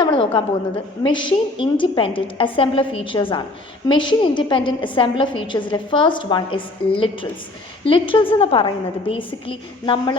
നമ്മൾ നോക്കാൻ പോകുന്നത് മെഷീൻ ഇൻഡിപെൻഡൻറ്റ് അസംബ്ലർ ഫീച്ചേഴ്സ് ആണ്. മെഷീൻ ഇൻഡിപെൻഡൻറ്റ് അസംബ്ലർ ഫീച്ചേഴ്സിലെ first one is literals. Literals എന്ന് പറയുന്നത് ബേസിക്കലി നമ്മൾ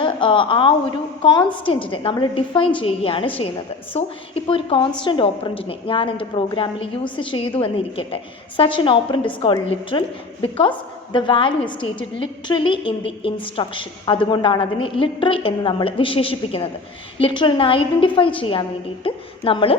ആ ഒരു കോൺസ്റ്റൻറ്റിനെ നമ്മൾ ഡിഫൈൻ ചെയ്യുകയാണ് ചെയ്യുന്നത്. സോ ഇപ്പോൾ ഒരു കോൺസ്റ്റൻറ്റ് ഓപ്പറൻറ്റിനെ ഞാൻ എൻ്റെ പ്രോഗ്രാമിൽ യൂസ് ചെയ്തു എന്നിരിക്കട്ടെ. Such an operand is called literal because the value is stated literally in the instruction. അതുകൊണ്ടാണ് അതിനെ ലിറ്ററൽ എന്ന് നമ്മൾ വിശേഷിപ്പിക്കുന്നത്. ലിറ്ററലിനെ ഐഡൻറ്റിഫൈ ചെയ്യാൻ വേണ്ടിയിട്ട് നമ്മൾ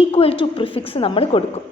ഈക്വൽ ടു പ്രിഫിക്സ് നമ്മൾ കൊടുക്കും.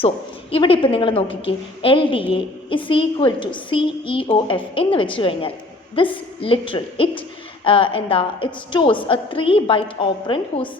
സോ ഇവിടെ ഇപ്പോൾ നിങ്ങൾ നോക്കിക്കേ, LDA is equal to CEOF എന്ന് വെച്ച് കഴിഞ്ഞാൽ this literal it stores a 3 byte operand whose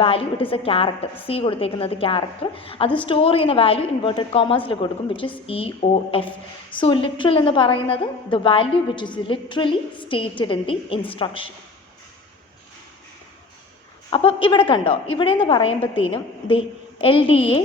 value it is a character. C കൊടുത്തേക്കുന്നത് ക്യാരക്ടർ, അത് സ്റ്റോർ ചെയ്യുന്ന വാല്യൂ ഇൻവേർട്ടഡ് കോമേഴ്സിൽ കൊടുക്കും which is EOF. So literal എന്ന് പറയുന്നത് the value which is literally stated in the instruction. അപ്പം ഇവിടെ കണ്ടോ, ഇവിടെ എന്ന് പറയുമ്പോഴത്തേനും the LDA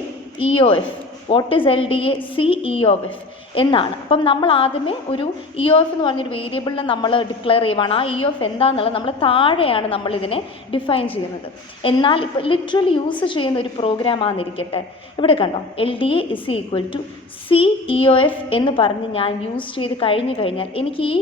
EOF. What is LDA? CEOF എന്നാണ്. അപ്പം നമ്മൾ ആദ്യമേ ഒരു EOF എന്ന് പറഞ്ഞൊരു വേരിയബിളിനെ നമ്മൾ ഡിക്ലെയർ ചെയ്യുവാണ്. ആ EOF എന്താണെന്നുള്ളത് നമ്മൾ താഴെയാണ് നമ്മളിതിനെ ഡിഫൈൻ ചെയ്യുന്നത്. എന്നാൽ ഇപ്പോൾ ലിറ്ററലി യൂസ് ചെയ്യുന്ന ഒരു പ്രോഗ്രാമാണെന്നിരിക്കട്ടെ, ഇവിടെ കണ്ടോ LDA is equal to CEOF എന്ന് പറഞ്ഞ് ഞാൻ യൂസ് ചെയ്ത് കഴിഞ്ഞാൽ എനിക്ക് ഈ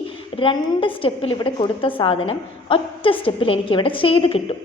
2 സ്റ്റെപ്പിൽ ഇവിടെ കൊടുത്ത സാധനം ഒറ്റ സ്റ്റെപ്പിൽ എനിക്കിവിടെ ചെയ്ത് കിട്ടും.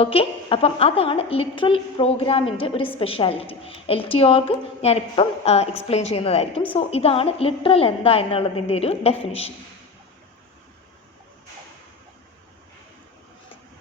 ഓക്കെ, അപ്പം അതാണ് ലിറ്ററൽ പ്രോഗ്രാമിൻ്റെ ഒരു സ്പെഷ്യാലിറ്റി. LTORG ഞാനിപ്പം എക്സ്പ്ലെയിൻ ചെയ്യുന്നതായിരിക്കും. സോ ഇതാണ് ലിറ്ററൽ എന്താ എന്നുള്ളതിൻ്റെ ഒരു ഡെഫിനിഷൻ.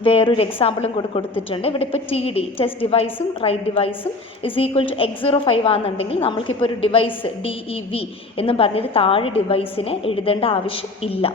വേറൊരു എക്സാമ്പിളും കൂടെ കൊടുത്തിട്ടുണ്ട്. ഇവിടെ ഇപ്പോൾ TD ടെസ്റ്റ് ഡിവൈസും റൈറ്റ് ഡിവൈസും ഇസ് ഈക്വൽ ടു X05 ആണെന്നുണ്ടെങ്കിൽ നമ്മൾക്കിപ്പോൾ ഒരു ഡിവൈസ് DEV എന്ന് പറഞ്ഞൊരു താഴെ ഡിവൈസിനെ എഴുതേണ്ട ആവശ്യം ഇല്ല.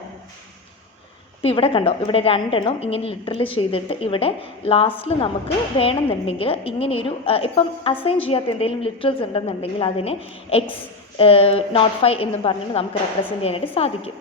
ഇപ്പോൾ ഇവിടെ കണ്ടോ, ഇവിടെ 2 എണ്ണം ഇങ്ങനെ ലിറ്ററൽ ചെയ്തിട്ട് ഇവിടെ ലാസ്റ്റിൽ നമുക്ക് വേണമെന്നുണ്ടെങ്കിൽ ഇങ്ങനെയൊരു ഇപ്പം അസൈൻ ചെയ്യാത്ത എന്തെങ്കിലും ലിറ്ററൽസ് ഉണ്ടെന്നുണ്ടെങ്കിൽ അതിനെ X05 എന്നും പറഞ്ഞിട്ട് നമുക്ക് റെപ്രസെൻറ്റ് ചെയ്യാനായിട്ട് സാധിക്കും.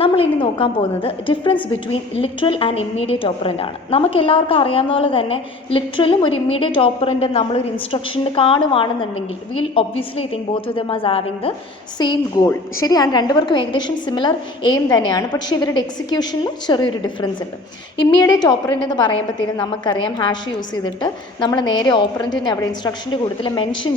നമ്മളിനി നോക്കാൻ പോകുന്നത് difference between literal and immediate operant ആണ്. നമുക്ക് എല്ലാവർക്കും അറിയാവുന്ന പോലെ തന്നെ ലിറ്ററലും ഒരു ഇമ്മീഡിയറ്റ് ഓപ്പറൻറ്റും നമ്മളൊരു ഇൻസ്ട്രക്ഷനിൽ കാണുവാണെന്നുണ്ടെങ്കിൽ will obviously think both of them as having the same goal. ശരിയാണ്, രണ്ടുപേർക്കും ഏകദേശം സിമിലർ എയിം തന്നെയാണ്, പക്ഷേ ഇവരുടെ എക്സിക്യൂഷനിൽ ചെറിയൊരു ഡിഫറൻസ് ഉണ്ട്. ഇമ്മീഡിയറ്റ് ഓപ്പറൻറ്റ് എന്ന് പറയുമ്പോഴത്തേനും നമുക്കറിയാം ഹാഷ് യൂസ് ചെയ്തിട്ട് നമ്മൾ നേരെ ഓപ്പറൻറ്റിനെ അവിടെ ഇൻസ്ട്രക്ഷൻ്റെ കൂട്ടത്തിൽ മെൻഷൻ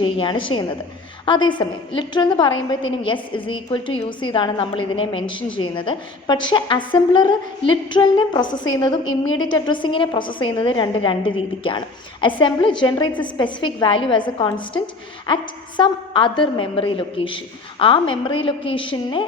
ചെയ്യുകയാണ് ചെയ്യുന്നത്. അതേസമയം ലിറ്ററൽ എന്ന് പറയുമ്പോഴത്തേനും yes is equal to use ചെയ്താണ് നമ്മൾ ഇതിനെ മെൻഷൻ ചെയ്യുന്നത്. പക്ഷേ അസംബ്ലർ ലിറ്ററലിനെ പ്രോസസ്സ് ചെയ്യുന്നതും ഇമ്മീഡിയറ്റ് അഡ്രസ്സിങ്ങിനെ പ്രോസസ്സ് ചെയ്യുന്നത് രണ്ട് രീതിക്കാണ്. Assembler generates a specific value as a constant at some other memory location. ആ മെമ്മറി ലൊക്കേഷനെ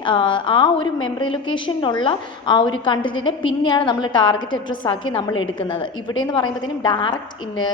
ആ ഒരു മെമ്മറി ലൊക്കേഷനുള്ള ആ ഒരു കണ്ടൻറ്റിനെ പിന്നെയാണ് നമ്മൾ ടാർഗറ്റ് അഡ്രസ്സ് ആക്കി നമ്മൾ എടുക്കുന്നത്. ഇവിടെ എന്ന് പറയുമ്പോഴത്തേനും ഡയറക്റ്റ്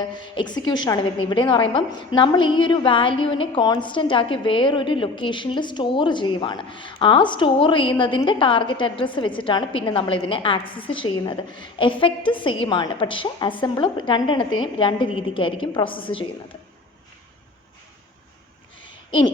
എക്സിക്യൂഷനാണ് വരുന്നത്. ഇവിടെ എന്ന് പറയുമ്പം നമ്മൾ ഈ ഒരു വാല്യൂവിനെ കോൺസ്റ്റൻ്റ് ആക്കി വേറൊരു ലൊക്കേഷനിൽ സ്റ്റോർ ചെയ്യുവാണ്. ആ സ്റ്റോർ ചെയ്യുന്നതിൻ്റെ ടാർഗറ്റ് അഡ്രസ്സ് വെച്ചിട്ടാണ് പിന്നെ നമ്മളിതിനെ ആക്സസ് ചെയ്യുന്നത്. എഫക്റ്റ് സെയിം ആണ്, പക്ഷേ അസംബ്ലർ 2 എണ്ണത്തിനെയും 2 രീതിക്കായിരിക്കും പ്രോസസ്സ് ചെയ്യുന്നത്. ഇനി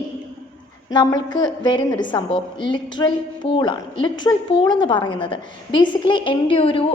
നമ്മൾക്ക് വരുന്നൊരു സംഭവം ലിറ്ററൽ പൂളാണ്. ലിറ്ററൽ പൂൾ എന്ന് പറയുന്നത് ബേസിക്കലി എൻ്റെ ഒരു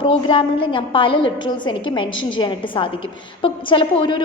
പ്രോഗ്രാമിങ്ങിൽ ഞാൻ പല ലിറ്ററൽസ് എനിക്ക് മെൻഷൻ ചെയ്യാനായിട്ട് സാധിക്കും. ഇപ്പം ചിലപ്പോൾ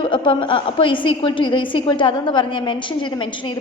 അപ്പോൾ ഈസ് ഈക്വൽ ടു ഇത് ഈസ് ഈക്വൽ ടു അതെന്ന് പറഞ്ഞ് മെൻഷൻ ചെയ്ത്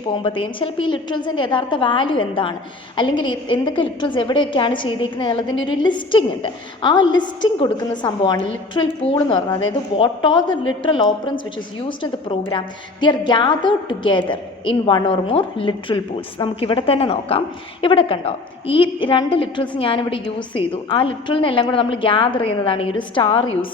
പോകുമ്പോഴത്തേക്കും ചിലപ്പോൾ ഈ ലിറ്ററൽസിൻ്റെ യഥാർത്ഥ വാല്യൂ എന്താണ്, അല്ലെങ്കിൽ എന്തൊക്കെ ലിറ്ററൽസ് എവിടെയൊക്കെയാണ് ചെയ്തേക്കുന്നത് എന്നുള്ളതിൻ്റെ ഒരു ലിസ്റ്റിംഗ് ഉണ്ട്. ആ ലിസ്റ്റിംഗ് കൊടുക്കുന്ന സംഭവമാണ് ലിറ്ററൽ പൂൾ എന്ന് പറയുന്നത്. അതായത് what are the literal operands which is used in the program, the are gathered together in 1 or more literal pools. നമുക്കിവിടെ തന്നെ നോക്കാം. ഇവിടെ കണ്ടോ, ഈ 2 ലിറ്ററൽസ് ഞാനിവിടെ യൂസ് ചെയ്തു. ആ ലിറ്ററലിനെല്ലാം കൂടെ നമ്മൾ ഗ്യാദർ ചെയ്യുന്നതാണ് ഈ ഒരു സ്റ്റാർ യൂസ്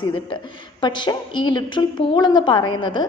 ചെയ്തിട്ട്. പക്ഷേ ഈ ലിറ്ററൽ പൂൾ എന്ന് പറയുന്നത്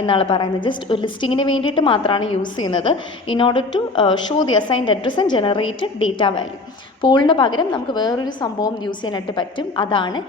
എന്നാണ് പറയുന്നത് ജസ്റ്റ് ഒരു ലിസ്റ്റിങ്ങിന് വേണ്ടിയിട്ട് മാത്രമാണ് യൂസ് ചെയ്യുന്നത് in order to show the assigned address and generated data value. പൂളിന് പകരം നമുക്ക് വേറൊരു സംഭവം യൂസ് ചെയ്യാനായിട്ട് പറ്റും. അതാണ്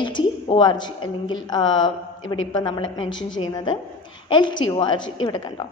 LTORG, അല്ലെങ്കിൽ ഇവിടെ ഇപ്പോൾ നമ്മൾ മെൻഷൻ ചെയ്യുന്നത് LTORG. ഇവിടെ കണ്ടോ,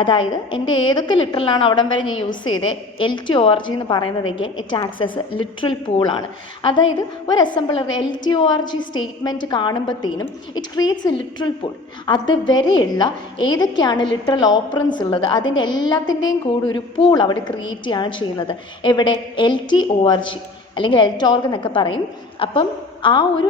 അതായത് എൻ്റെ ഏതൊക്കെ ലിറ്ററലാണ് അവിടം വരെ ഞാൻ യൂസ് ചെയ്തത് LTORG എന്ന് പറയുന്നതൊക്കെ ഇറ്റ് ആക്സസ് ലിറ്ററൽ പൂളാണ്. അതായത് ഒരു അസംബ്ലർ LTORG സ്റ്റേറ്റ്മെൻറ്റ് കാണുമ്പോഴത്തേനും it creates a literal pool. അതുവരെയുള്ള ഏതൊക്കെയാണ് ലിറ്ററൽ ഓപ്പറൻസ് ഉള്ളത് അതിൻ്റെ എല്ലാത്തിൻ്റെയും കൂടി ഒരു പൂൾ അവിടെ ക്രിയേറ്റ് ചെയ്യാണ് ചെയ്യുന്നത്. എവിടെ? LTORG അല്ലെങ്കിൽ LTORG എന്നൊക്കെ പറയും. അപ്പം ആ ഒരു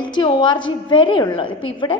LTORG വരെയുള്ളത്, ഇപ്പോൾ ഇവിടെ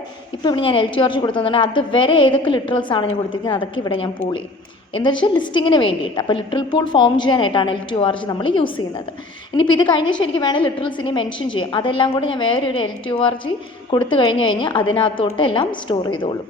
ഞാൻ LTORG കൊടുത്തതുകൊണ്ട് അത് വരെ ഏതൊക്കെ ലിറ്ററൽസ് ആണ് ഞാൻ കൊടുത്തിരിക്കുന്നത് അതൊക്കെ ഇവിടെ ഞാൻ പൂൾ ചെയ്യും. എന്താ വെച്ചാൽ ലിസ്റ്റിങ്ങിന് വേണ്ടിയിട്ട്. അപ്പോൾ ലിറ്ററൽ പൂൾ ഫോം ചെയ്യാനായിട്ടാണ് LTORG നമ്മൾ യൂസ് ചെയ്യുന്നത്. ഇനിയിപ്പോൾ ഇത് കഴിഞ്ഞ ശരിക്കും വേണേൽ ലിറ്ററൽസ് ഇനി മെൻഷൻ ചെയ്യാം. അതെല്ലാം കൂടെ ഞാൻ വേറെ ഒരു LTORG കൊടുത്തു കഴിഞ്ഞാൽ അതിനകത്തോട്ട് എല്ലാം സ്റ്റോർ ചെയ്തോളും.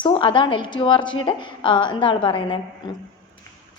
സോ അതാണ് LTORGയുടെ എന്താണ് പറയുന്നത്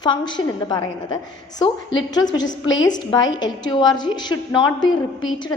ഫങ്ഷൻ എന്ന് പറയുന്നത്. So literals which is placed by LTORG should not be repeated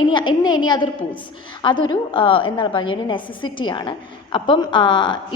in any other pools. അതൊരു എന്താണ് പറയുക ഒരു നെസസിറ്റിയാണ്. അപ്പം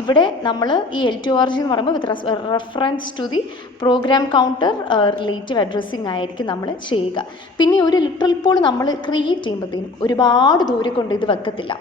ഇവിടെ നമ്മൾ ഈ LTORG എന്ന് പറയുമ്പോൾ with reference to the program counter relative addressing ആയിരിക്കും നമ്മൾ ചെയ്യുക. പിന്നെ ഒരു ലിറ്ററൽ പൂൾ നമ്മൾ ക്രിയേറ്റ് ചെയ്യുമ്പോഴത്തേനും ഒരുപാട് ദൂരെ കൊണ്ട് ഇത് വെക്കത്തില്ല.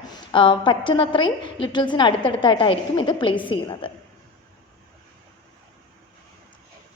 പറ്റുന്നത്രയും ലിറ്ററൽസിന് അടുത്തടുത്തായിട്ടായിരിക്കും ഇത് പ്ലേസ് ചെയ്യുന്നത്.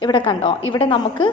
ഇവിടെ കണ്ടോ, ഇവിടെ നമുക്ക്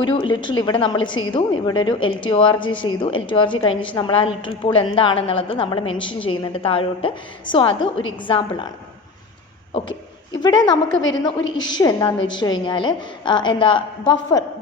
ഒരു ലിറ്ററൽ ഇവിടെ നമ്മൾ ചെയ്തു, ഇവിടെ ഒരു LTORG ചെയ്തു. LTORG കഴിഞ്ഞിട്ട് നമ്മൾ ആ ലിറ്ററൽ പൂൾ എന്താണെന്നുള്ളത് നമ്മൾ മെൻഷൻ ചെയ്യുന്നുണ്ട് താഴോട്ട്. സോ അത് ഒരു എക്സാമ്പിളാണ്. ഓക്കെ, ഇവിടെ നമുക്ക് വരുന്ന ഒരു ഇഷ്യൂ എന്താണെന്ന് വെച്ച് കഴിഞ്ഞാൽ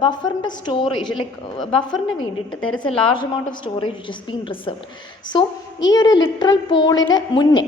ബഫറിൻ്റെ സ്റ്റോറേജ് ബഫറിന് വേണ്ടിയിട്ട് there is A large amount of storage which is been reserved. So ഈ ഒരു ലിറ്ററൽ പൂളിന് മുന്നേ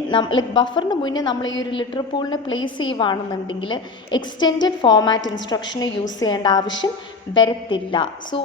ബഫറിന് മുന്നേ നമ്മൾ ഈ ഒരു ലിറ്ററൽ പൂളിനെ പ്ലേസ് ചെയ്യുകയാണെന്നുണ്ടെങ്കിൽ എക്സ്റ്റെൻഡഡ് ഫോമാറ്റ് ഇൻസ്ട്രക്ഷനെ യൂസ് ചെയ്യേണ്ട ആവശ്യം വരത്തില്ല. സോ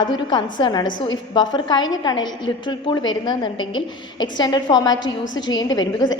അതൊരു കൺസേൺ ആണ്. സോ ഇഫ് ബഫർ കഴിഞ്ഞിട്ടാണ് ലിറ്ററൽ പൂൾ വരുന്നതെന്നുണ്ടെങ്കിൽ എക്സ്റ്റെൻഡഡ് ഫോമാറ്റ് യൂസ് ചെയ്യേണ്ടി വരും. ബിക്കോസ്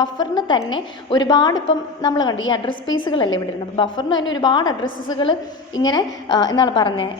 ബഫറിന് തന്നെ ഒരുപാട് ഇപ്പം നമ്മൾ കണ്ടു ഈ അഡ്രസ് സ്പേസുകളല്ലേ ഇവിടെ ഇരുന്നത്. അപ്പോൾ ബഫറിന് തന്നെ ഒരുപാട് അഡ്രസ്സുകൾ ഇങ്ങനെ എന്താണ് പറഞ്ഞത്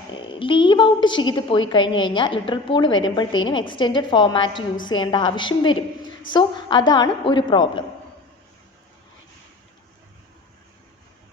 ലീവ് ഔട്ട് ചെയ്ത് പോയി കഴിഞ്ഞ് കഴിഞ്ഞാൽ ലിറ്ററൽ പൂൾ വരുമ്പോഴത്തേനും എക്സ്റ്റെൻഡഡ് ഫോമാറ്റ് യൂസ് ചെയ്യേണ്ട ആവശ്യം വരും. സോ അതാണ് ഒരു പ്രോബ്ലം.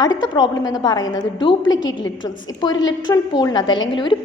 അടുത്ത പ്രോബ്ലം എന്ന് പറയുന്നത് ഡ്യൂപ്ലിക്കേറ്റ് ലിറ്ററൽസ്. ഇപ്പോൾ ഒരു ലിറ്ററൽ പൂളിനകത്ത് അല്ലെങ്കിൽ ഒരു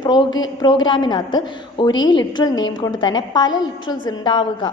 പ്രോഗ്രാമിനകത്ത് ഒരേ ലിറ്ററൽ നെയിം കൊണ്ട് തന്നെ പല ലിറ്ററൽസ് ഉണ്ടാവുക,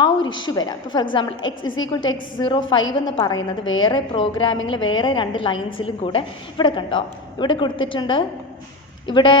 ആ ഒരു ഇഷ്യൂ വരാം. ഇപ്പോൾ ഫോർ എക്സാമ്പിൾ X=X05 എന്ന് പറയുന്നത് വേറെ പ്രോഗ്രാമിങ്ങിൽ വേറെ 2 ലൈൻസിലും കൂടെ ഇവിടെ കണ്ടോ, ഇവിടെ കൊടുത്തിട്ടുണ്ട്, ഇവിടെ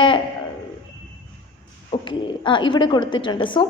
ഓക്കെ ഇവിടെ കൊടുത്തിട്ടുണ്ട്. സോ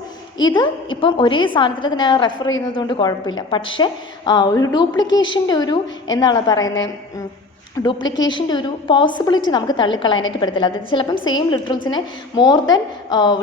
ഇത് ഇപ്പം ഒരേ സാധനത്തിൽ തന്നെ റെഫർ ചെയ്യുന്നത് കൊണ്ട് കുഴപ്പമില്ല. പക്ഷേ ഒരു ഡ്യൂപ്ലിക്കേഷൻ്റെ ഒരു എന്താണ് പറയുന്നത് ഡ്യൂപ്ലിക്കേഷൻ്റെ ഒരു പോസിബിലിറ്റി നമുക്ക് തള്ളിക്കളയാനായിട്ട് പറ്റത്തില്ല. അതായത് ചിലപ്പം സെയിം ലിറ്ററൽസിനെ മോർ ദാൻ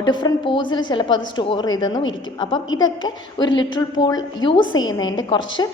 ഡിഫറെൻറ്റ് പൂൾസിൽ ചിലപ്പോൾ അത് സ്റ്റോർ ചെയ്തെന്നും ഇരിക്കും. അപ്പം ഇതൊക്കെ ഒരു ലിറ്ററൽ പൂൾ യൂസ് ചെയ്യുന്നതിൻ്റെ കുറച്ച്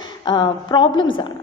പ്രോബ്ലംസ് ആണ്.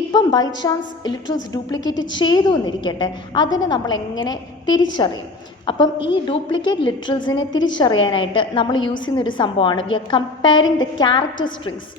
ഇപ്പം ബൈ ചാൻസ് ലിറ്ററൽസ് ഡ്യൂപ്ലിക്കേറ്റ് ചെയ്തു എന്നിരിക്കട്ടെ, അതിനെ നമ്മൾ എങ്ങനെ തിരിച്ചറിയും? അപ്പം ഈ ഡ്യൂപ്ലിക്കേറ്റ് ലിറ്ററൽസിനെ തിരിച്ചറിയാനായിട്ട് നമ്മൾ യൂസ് ചെയ്യുന്ന ഒരു സംഭവമാണ് we are comparing the character strings.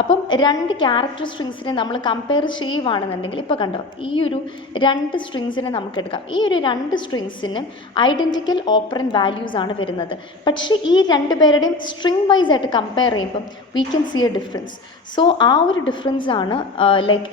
അപ്പം 2 ക്യാരക്ടർ സ്ട്രിങ്സിനെ നമ്മൾ കമ്പയർ ചെയ്യുവാണെന്നുണ്ടെങ്കിൽ ഇപ്പോൾ കണ്ടോ, ഈ ഒരു 2 സ്ട്രിങ്സിനെ നമുക്ക് എടുക്കാം. ഈ ഒരു 2 സ്ട്രിങ്സിനും ഐഡൻറ്റിക്കൽ ഓപ്പറൻറ്റ് വാല്യൂസ് ആണ് വരുന്നത്. പക്ഷേ ഈ 2 പേരുടെയും സ്ട്രിങ് വൈസ് ആയിട്ട് കമ്പയർ ചെയ്യുമ്പം we can see a difference. So ആ ഒരു ഡിഫറൻസ് ആണ്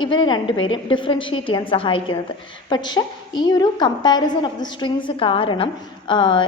ഇവരെ 2 പേരും ഡിഫറൻഷ്യേറ്റ് ചെയ്യാൻ സഹായിക്കുന്നത്. പക്ഷേ ഈ ഒരു കമ്പാരിസൺ ഓഫ് ദി സ്ട്രിങ്സ് കാരണം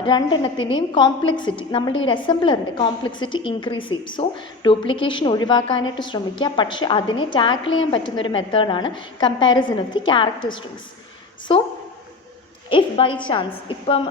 2 എണ്ണത്തിൻ്റെയും കോംപ്ലക്സിറ്റി, നമ്മളുടെ ഒരു അസംബ്ലറിൻ്റെ കോംപ്ലക്സിറ്റി ഇൻക്രീസ് ചെയ്യും. സോ ഡ്യൂപ്ലിക്കേഷൻ ഒഴിവാക്കാനായിട്ട് ശ്രമിക്കുക. പക്ഷേ അതിനെ ടാക്കിൾ ചെയ്യാൻ പറ്റുന്നൊരു മെത്തേഡാണ് comparison of the character strings. So if by chance ഇപ്പം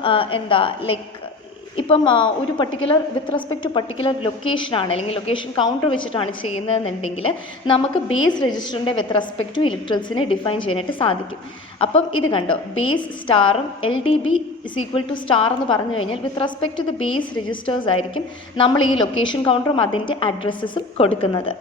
ഒരു particular with respect to particular ലൊക്കേഷനാണ് അല്ലെങ്കിൽ ലൊക്കേഷൻ കൗണ്ടർ വെച്ചിട്ടാണ് ചെയ്യുന്നതെന്നുണ്ടെങ്കിൽ നമുക്ക് ബേസ് രജിസ്റ്ററിൻ്റെ വിത്ത് റെസ്പെക്ട് ടു ലിറ്ററൽസിനെ ഡിഫൈൻ ചെയ്യാനായിട്ട് സാധിക്കും. അപ്പം ഇത് കണ്ടോ, ബേസ് സ്റ്റാറും LDB = സ്റ്റാർ എന്ന് പറഞ്ഞു കഴിഞ്ഞാൽ with respect to the base registers ആയിരിക്കും നമ്മൾ ഈ ലൊക്കേഷൻ കൗണ്ടറും അതിൻ്റെ അഡ്രസ്സസും കൊടുക്കുന്നത്.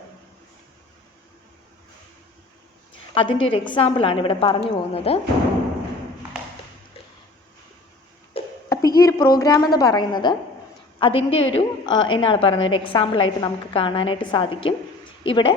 അതിൻ്റെ ഒരു എക്സാമ്പിളാണ് ഇവിടെ പറഞ്ഞു പോകുന്നത്. അപ്പോൾ ഈ ഒരു പ്രോഗ്രാം എന്ന് പറയുന്നത് അതിൻ്റെ ഒരു എന്നാണ് പറയുന്നത് ഒരു എക്സാമ്പിളായിട്ട് നമുക്ക് കാണാനായിട്ട് സാധിക്കും. ഇവിടെ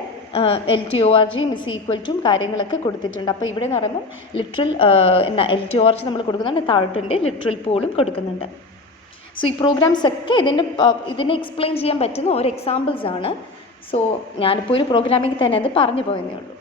LTORG = കാര്യങ്ങളൊക്കെ കൊടുത്തിട്ടുണ്ട്. അപ്പോൾ ഇവിടെ എന്ന് പറയുമ്പോൾ ലിറ്ററൽ LTORG നമ്മൾ കൊടുക്കുന്നുണ്ട്, താഴോട്ടിൻ്റെ ലിറ്ററൽ പൂളും കൊടുക്കുന്നുണ്ട്. സോ ഈ പ്രോഗ്രാംസ് ഒക്കെ ഇതിനെ എക്സ്പ്ലെയിൻ ചെയ്യാൻ പറ്റുന്ന ഒരു എക്സാമ്പിൾസ് ആണ്. സോ ഞാനിപ്പോൾ ഒരു പ്രോഗ്രാമിംഗ് തന്നെ അത് പറഞ്ഞു പോയെന്നേ ഉള്ളൂ.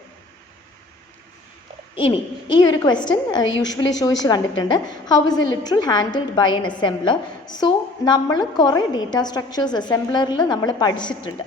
ഇനി ഈ ഒരു ക്വസ്റ്റ്യൻ യൂഷ്വലി ചോദിച്ച് കണ്ടിട്ടുണ്ട്, how is a literal handled by an assembler? So നമ്മൾ കുറേ ഡേറ്റാ സ്ട്രക്ചേഴ്സ് അസംബ്ലറിൽ നമ്മൾ പഠിച്ചിട്ടുണ്ട്.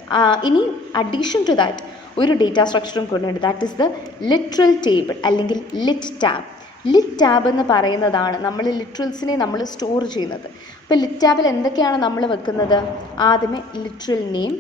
ഇനി അഡീഷൻ ടു ദാറ്റ് ഒരു ഡേറ്റാ സ്ട്രക്ചറും കൊണ്ടുണ്ട്, that is the literal table അല്ലെങ്കിൽ ലിറ്റ് ടാബ്. ലിറ്റ് ടാബ് എന്ന് പറയുന്നതാണ് നമ്മൾ ലിറ്ററൽസിനെ നമ്മൾ സ്റ്റോർ ചെയ്യുന്നത്. അപ്പോൾ ലിറ്റ് ടാബിൽ എന്തൊക്കെയാണ് നമ്മൾ വെക്കുന്നത്? ആദ്യമേ ലിറ്ററൽ നെയിം,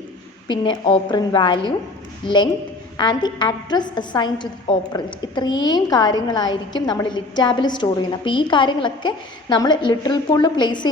പിന്നെ operand value, length, and the address assign to the operand. ഇത്രയും കാര്യങ്ങളായിരിക്കും നമ്മൾ ലിറ്റ് ടാബിൽ സ്റ്റോർ ചെയ്യുന്നത്. അപ്പോൾ ഈ കാര്യങ്ങളൊക്കെ നമ്മൾ ലിറ്ററൽ പൂളിൽ പ്ലേസ്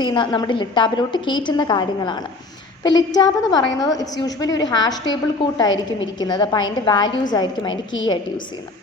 ചെയ്യുന്ന നമ്മുടെ ലിറ്റ് ടാബിലോട്ട് കയറ്റുന്ന കാര്യങ്ങളാണ്. ഇപ്പോൾ ലിറ്റ് ടാബ് എന്ന് പറയുന്നത് ഇറ്റ്സ് യൂഷ്വലി ഒരു ഹാഷ് ടേബിൾ കൂട്ടായിരിക്കും ഇരിക്കുന്നത്. അപ്പോൾ അതിൻ്റെ വാല്യൂസ് ആയിരിക്കും അതിൻ്റെ കീ ആയിട്ട് യൂസ് ചെയ്യുന്നത്.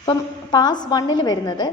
അപ്പം പാസ് 1 വരുന്നത്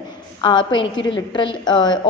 ഇപ്പോൾ എനിക്കൊരു ലിറ്ററൽ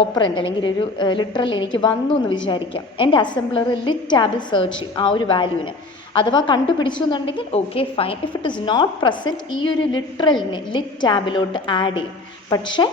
ഓപ്പറൻറ്റ് അല്ലെങ്കിൽ ഒരു ലിറ്ററൽ എനിക്ക് വന്നു എന്ന് വിചാരിക്കാം. എൻ്റെ അസംബ്ലർ ലിറ്റ് ടാബിൽ സെർച്ച് ചെയ്യും ആ ഒരു വാല്യൂവിന്. അഥവാ കണ്ടുപിടിച്ചു എന്നുണ്ടെങ്കിൽ okay fine. If it is not present ഈ ഒരു ലിറ്ററലിനെ ലിറ്റ് ടാബിലോട്ട് ആഡ് ചെയ്യും. പക്ഷേ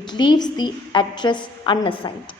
it leaves the address unassigned.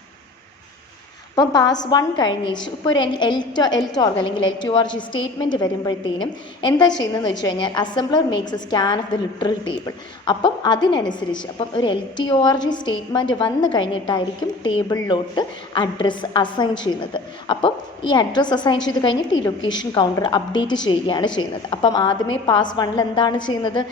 അപ്പം പാസ് 1 കഴിഞ്ഞേച്ചു. ഇപ്പോൾ ഒരു എൽറ്റോർഗ് അല്ലെങ്കിൽ LTORG സ്റ്റേറ്റ്മെൻറ്റ് വരുമ്പോഴത്തേനും എന്താ ചെയ്യുന്നതെന്ന് വെച്ച് കഴിഞ്ഞാൽ assembler makes A scan of the literal table. അപ്പം അതിനനുസരിച്ച് ഒരു LTORG സ്റ്റേറ്റ്മെൻറ്റ് വന്നു കഴിഞ്ഞിട്ടായിരിക്കും ടേബിളിലോട്ട് അഡ്രസ്സ് അസൈൻ ചെയ്യുന്നത്. അപ്പം ഈ അഡ്രസ്സ് അസൈൻ ചെയ്ത് കഴിഞ്ഞിട്ട് ഈ ലൊക്കേഷൻ കൗണ്ടർ അപ്ഡേറ്റ് ചെയ്യുകയാണ് ചെയ്യുന്നത്. അപ്പം ആദ്യമേ പാസ് 1 എന്താണ് ചെയ്യുന്നത്?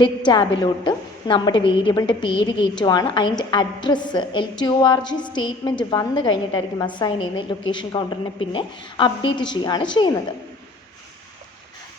ലിറ്റ് ടാബിലോട്ട് നമ്മുടെ വേരിയബിളിൻ്റെ പേര് കയറ്റുവാണ്. അതിൻ്റെ അഡ്രസ്സ് LTORG സ്റ്റേറ്റ്മെൻറ്റ് വന്നു കഴിഞ്ഞിട്ടായിരിക്കും അസൈൻ ചെയ്യുന്ന ലൊക്കേഷൻ കൗണ്ടറിനെ പിന്നെ അപ്ഡേറ്റ് ചെയ്യുകയാണ് ചെയ്യുന്നത്.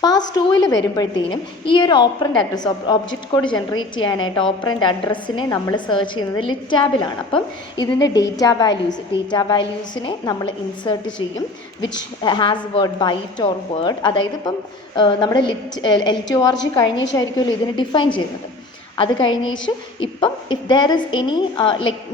പാസ് 2 വരുമ്പോഴത്തേനും ഈ ഒരു operant address object code generate ചെയ്യാനായിട്ട് ഓപ്പറൻ്റ് അഡ്രസ്സിനെ നമ്മൾ സെർച്ച് ചെയ്യുന്നത് ലിറ്റ് ടാബിലാണ്. അപ്പം ഇതിൻ്റെ ഡേറ്റാ വാല്യൂസിനെ നമ്മൾ ഇൻസേർട്ട് ചെയ്യും which has word byte or word. അതായത് ഇപ്പം നമ്മുടെ LTORG കഴിഞ്ഞ ശേഷമായിരിക്കുമല്ലോ ഇതിനെ ഡിഫൈൻ ചെയ്യുന്നത്. അത് കഴിഞ്ഞേച്ച് ഇപ്പം if there is any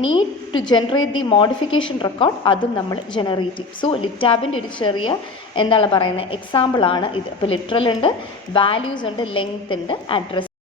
need to generate the modification record അതും നമ്മൾ ജനറേറ്റ് ചെയ്യും. സോ ലിറ്റ് ടാബിൻ്റെ ഒരു ചെറിയ എന്താണ് പറയുന്നത് എക്സാമ്പിളാണ് ഇത്. ഇപ്പോൾ ലിറ്ററൽ ഉണ്ട്, വാല്യൂസ് ഉണ്ട്, ലെങ്ത് ഉണ്ട്, അഡ്രസ്